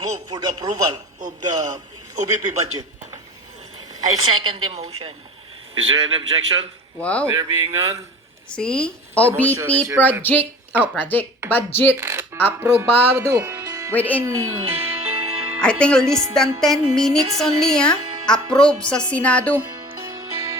move for the approval of the OBP budget. I second the motion. Is there any objection? Wow. There being none, See? motion OBP is hereby budget aprobado within I think less than 10 minutes only approve sa Senado.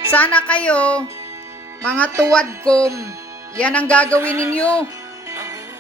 Sana kayo mga tuwadkom, yan ang gagawin ninyo.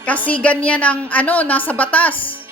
Kasi ganyan ang nasa batas.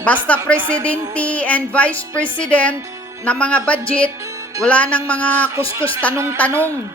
Basta presidente and vice president na mga budget, wala nang mga kuskus tanong-tanong.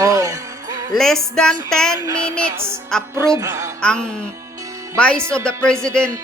Oh, less than 10 minutes approve ang vice of the president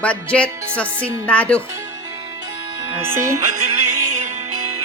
budget sa Senado. See?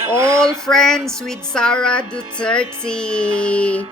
All friends with Sara Duterte.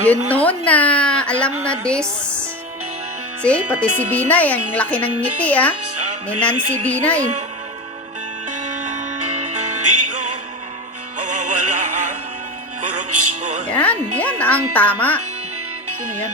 You know na, alam na this. See, pati si Binay, ang laki ng ngiti ni Nancy Binay. Yan ang tama. Sino yan?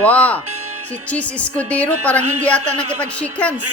Wow, si Cheese Escudero parang hindi ata nakipag-shake hands.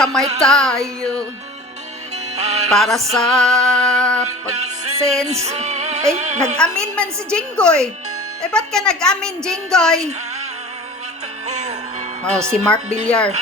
Kamay tayo para sa pagsenso. Nag-amin man si Jinggoy. Ba't ka nag-amin, Jinggoy? Oh, si Mark Villar.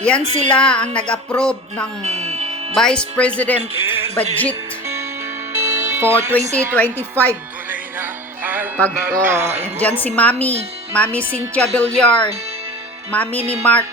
Yan sila ang nag-approve ng Vice President budget for 2025. Yan si Mami Cynthia Villar. Mami ni Mark.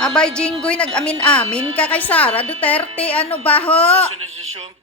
Abay, Jinggoy, nag-amin-amin ka kay Sara Duterte. Ano ba ho? motion is assumed.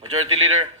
Majority Leader.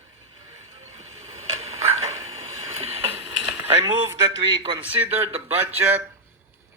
I move that we consider the budget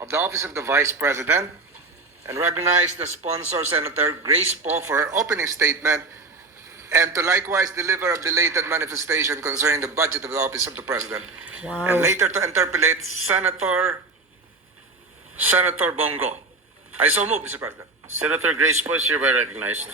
of the Office of the Vice President and recognize the sponsor, Senator Grace Poe, for her opening statement, and to likewise deliver a belated manifestation concerning the budget of the Office of the President. Wow. And later to interpolate Senator Bongo. I so move, Mr. President. Senator Grace Poe is hereby recognized.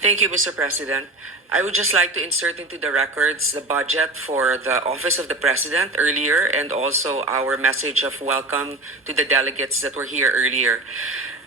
Thank you, Mr. President. I would just like to insert into the records the budget for the Office of the President earlier, and also our message of welcome to the delegates that were here earlier.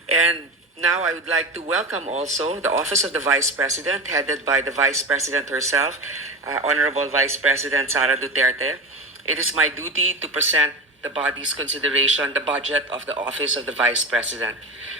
And now I would like to welcome also the Office of the Vice President, headed by the Vice President herself, Honorable Vice President Sara Duterte. It is my duty to present the body's consideration the budget of the Office of the Vice President.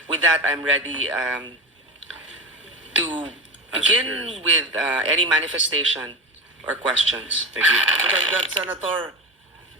With that, I'm ready to begin with any manifestation or questions. Thank you. That Senator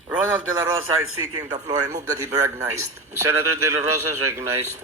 Ronald De La Rosa is seeking the floor. I move that he be recognized. Senator De La Rosa is recognized.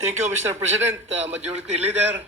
Thank you, Mr. President, Majority Leader.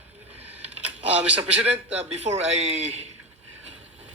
Mr. President, before I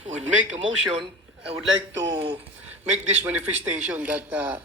would make a motion, I would like to make this manifestation that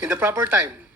in the proper time,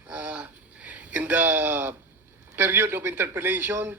in the period of interpellation,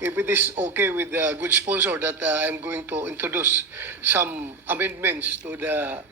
if it is okay with the good sponsor, that I'm going to introduce some amendments to the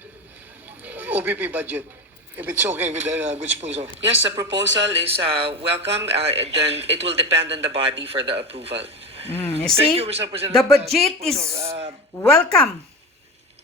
OBP budget. If it's okay with the good sponsor. Yes, the proposal is welcome. Then it will depend on the body for the approval. You Thank see, you, Mr. President. the budget Sponsor, is welcome.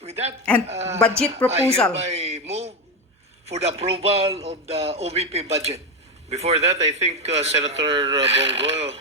With that, And budget proposal. I hereby move for the approval of the OBP budget. Before that, I think Senator Bongo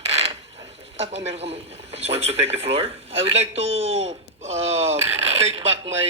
Meron ka mo. wants to take the floor. I would like to take back my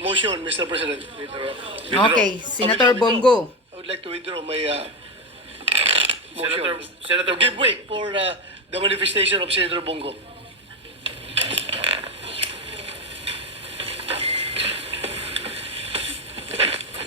motion, Mr. President. Withdraw. Okay, Senator Bongo. I would like to withdraw my Senator, motion. Senator To give way for the manifestation of Senator Bongo.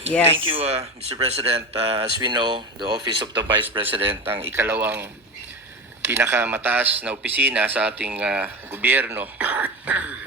Yes. Thank you, Mr. President. As we know, the Office of the Vice President ang ikalawang pinakamataas na opisina sa ating gobyerno.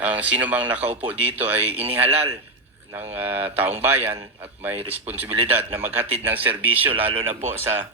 Ang sino mang nakaupo dito ay inihalal ng taong bayan at may responsibilidad na maghatid ng serbisyo, lalo na po sa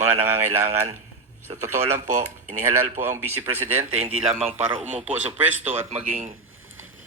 mga nangangailangan. Sa totoo lang po, inihalal po ang Vice Presidente hindi lamang para umupo sa pwesto at maging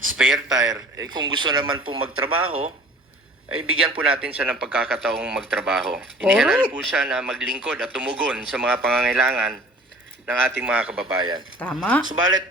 spare tire. Kung gusto naman po magtrabaho, ay bigyan po natin siya ng pagkakataong magtrabaho. Inihalal po siya na maglingkod at tumugon sa mga pangangailangan ng ating mga kababayan. Tama. Subalit,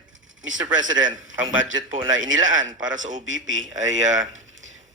Mr. President, ang budget po na inilaan para sa OBP ay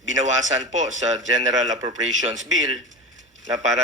binawasan po sa General Appropriations Bill na para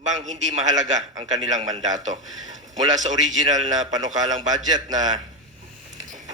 bang hindi mahalaga ang kanilang mandato. Mula sa original na panukalang budget na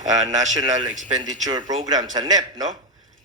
National Expenditure Program sa NEP, no,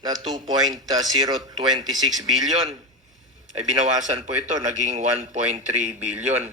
na 2.026 billion, ay binawasan po ito, naging 1.3 billion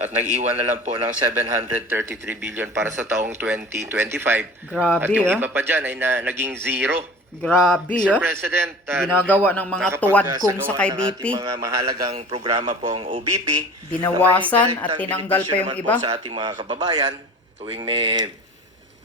at nag-iwan na lang po ng 733 billion para sa taong 2025. Grabe, at yung iba pa dyan ay naging zero. Grabe, Mr. President, ginagawa ng mga tuwadkong sa kay BP. Mga mahalagang programa po ang OBP. Binawasan na at may tinanggal pa yung benepisyo iba. naman po sa ating mga kababayan tuwing may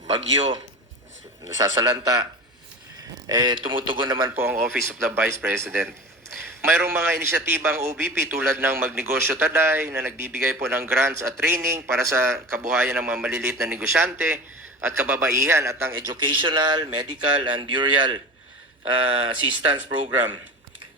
bagyo, nasasalanta. Tumutugon naman po ang Office of the Vice President. Mayroong mga inisyatibang OBP tulad ng Magnegosyo Taday na nagbibigay po ng grants at training para sa kabuhayan ng mga maliliit na negosyante at kababaihan at ang Educational, Medical and Burial Assistance Program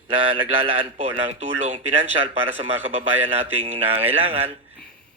na naglalaan po ng tulong pinansyal para sa mga kababayan nating nangangailangan.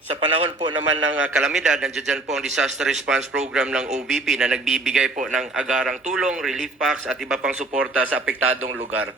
Sa panahon po naman ng kalamidad, nandiyan dyan po ang Disaster Response Program ng OBP na nagbibigay po ng agarang tulong, relief packs at iba pang suporta sa apektadong lugar.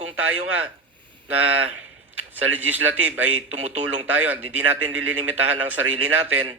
Kung tayo nga na sa legislative ay tumutulong tayo, hindi natin nililimitahan ang sarili natin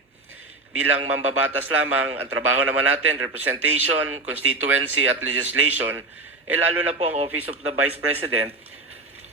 bilang mambabatas lamang, ang trabaho naman natin, representation, constituency at legislation, lalo na po ang Office of the Vice President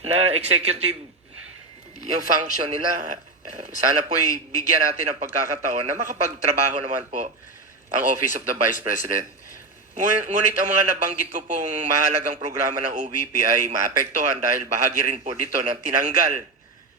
na executive yung function nila. Sana po bigyan natin ng pagkakataon na makapagtrabaho naman po ang Office of the Vice President. Ngunit ang mga nabanggit ko pong mahalagang programa ng OBP ay maapektuhan dahil bahagi rin po dito na tinanggal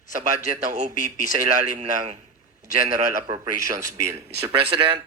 sa budget ng OBP sa ilalim ng General Appropriations Bill. Mr. President,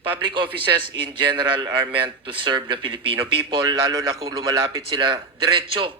public offices in general are meant to serve the Filipino people, lalo na kung lumalapit sila diretso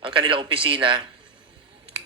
ang kanilang opisina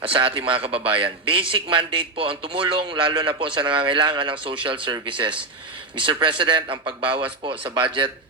sa ating mga kababayan. Basic mandate po ang tumulong, lalo na po sa nangangailangan ng social services. Mr. President, ang pagbawas po sa budget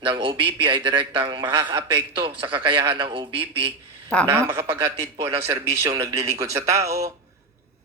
ng OBP ay direktang makakaapekto sa kakayahan ng OBP na makapaghatid po ng serbisyong naglilingkod sa tao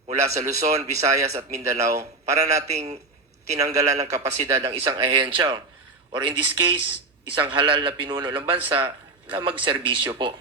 mula sa Luzon, Visayas at Mindanao para nating tinanggalan ng kapasidad ng isang ahensya or in this case, isang halal na pinuno ng bansa na magserbisyo po.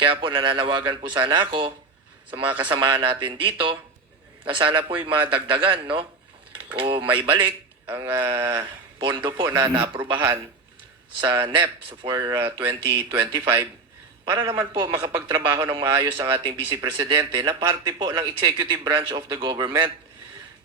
Kaya po nananawagan po sana ako sa mga kasamahan natin dito na sana po'y madagdagan, no? O maibalik ang pondo po na naaprubahan sa NEP for 2025 para naman po makapagtrabaho ng maayos ang ating Vice Presidente na parte po ng executive branch of the government.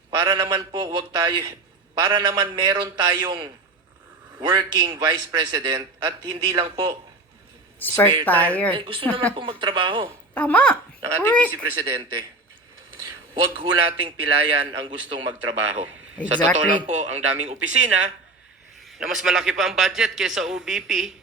Para naman meron tayong working Vice President at hindi lang po Spare tire. Gusto naman po magtrabaho Tama. ng ating Vice Presidente. Huwag ho nating pilayan ang gustong magtrabaho. Sa totoo lang po, ang daming opisina na mas malaki pa ang budget kaysa OBP.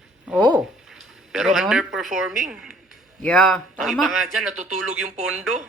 Pero ganon. underperforming. Yeah, Ang iba tama. nga dyan, natutulog yung pondo.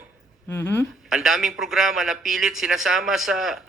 Mhm. Ang daming programa na pilit sinasama sa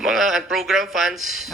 mga program funds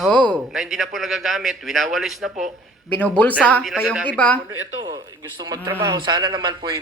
na hindi na po nagagamit. Winawalis na po. Binubulsa Dahil hindi pa yung nagagamit iba. yung pondo. Ito, gustong magtrabaho. Sana naman po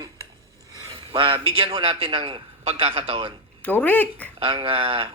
mabigyan ho natin ng pagkakataon Correct. ang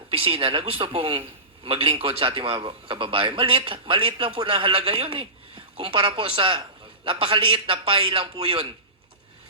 opisina na gusto pong maglingkod sa ating mga kababayan. Maliit lang po na halaga yun eh. Kumpara po sa napakaliit na pie lang po yun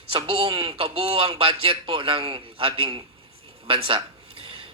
sa kabuuang budget po ng ating bansa.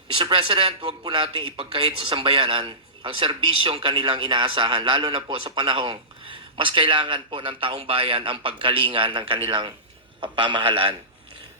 Mr. President, huwag po nating ipagkait sa sambayanan ang serbisyong kanilang inaasahan, lalo na po sa panahong mas kailangan po ng taong bayan ang pagkalinga ng kanilang pamahalaan.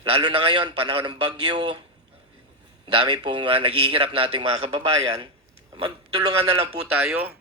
Lalo na ngayon, panahon ng bagyo, dami pong naghihirap nating mga kababayan, magtulungan na lang po tayo.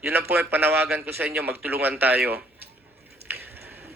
Yun lang po ang panawagan ko sa inyo, magtulungan tayo.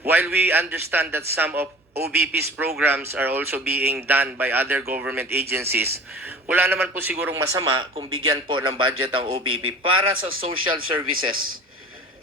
While we understand that some of OBP's programs are also being done by other government agencies, wala naman po sigurong masama kung bigyan po ng budget ang OBP para sa social services.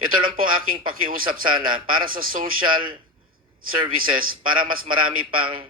Ito lang po aking pakiusap sana, para sa social services, para mas marami pang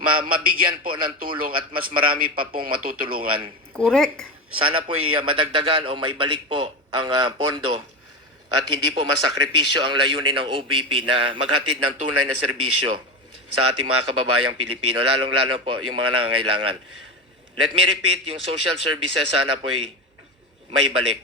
mabigyan po ng tulong at mas marami pa pong matutulungan. Correct. Sana po madagdagan o maibalik po ang pondo at hindi po masakripisyo ang layunin ng OBP na maghatid ng tunay na serbisyo sa ating mga kababayang Pilipino, lalong-lalo po yung mga nangangailangan. Let me repeat, yung social services sana po'y may balik.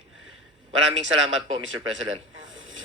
Maraming salamat po, Mr. President.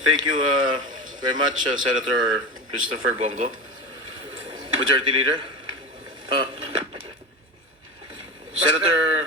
Thank you very much, Senator Christopher Bongo. Majority Leader. Senator...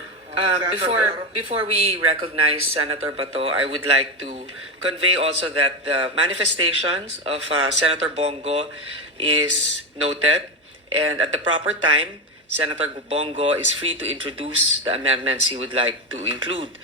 Before we recognize Senator Bato, I would like to convey also that the manifestations of Senator Bongo is noted, and at the proper time, Senator Bongo is free to introduce the amendments he would like to include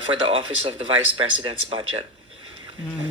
for the office of the Vice President's budget.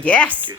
Yes.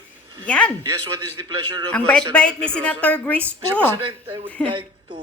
Yan. Yes, what is the pleasure of Ang bait-bait ni Senator Senator Grace Mr. po. President, I would like to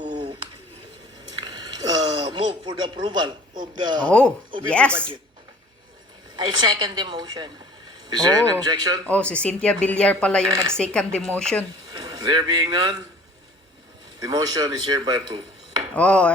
move for the approval of the OBP yes. budget. I second the motion. Is there an objection? Oh, si Cynthia Villar pala yung nag-second the motion. There being none, the motion is hereby approved. Oh,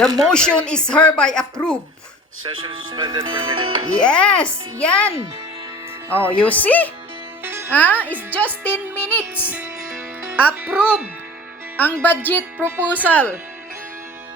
the motion is hereby approved. Session is suspended for a minute. Yes, yan. Oh, you see? It's just 10 minutes. Approve ang budget proposal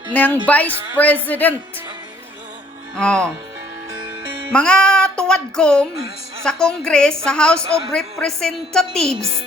ng Vice President. Oh. Mga tuwadkom sa Congress, sa House of Representatives,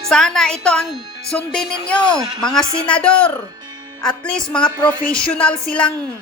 sana ito ang sundin ninyo, mga senador. At least mga professional silang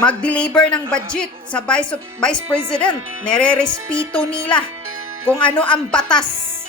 mag-deliver ng budget sa Vice President. Nire-respeto nila kung ano ang batas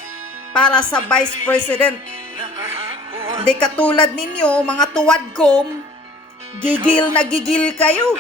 para sa Vice President. Di katulad ninyo, mga tuwadkom, gigil na gigil kayo.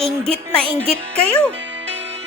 Inggit na inggit kayo.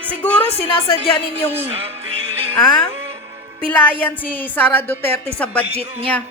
Siguro sinasadya ninyong pilayan si Sara Duterte sa budget niya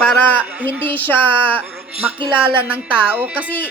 para hindi siya makilala ng tao. Kasi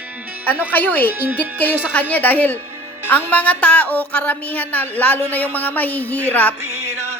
kayo inggit kayo sa kanya dahil ang mga tao, karamihan na, lalo na yung mga mahihirap,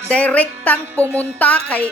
direktang pumunta kay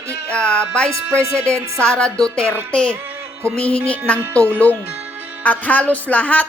Vice President Sara Duterte, humihingi ng tulong. At halos lahat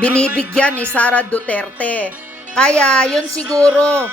binibigyan ni Sara Duterte. Kaya yun siguro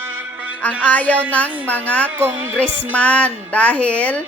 ang ayaw ng mga congressman dahil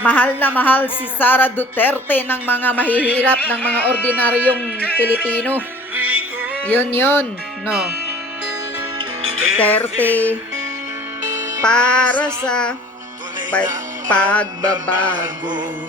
mahal na mahal si Sara Duterte ng mga mahihirap, ng mga ordinaryong Pilipino. Yun, no. Duterte para sa pagbabago.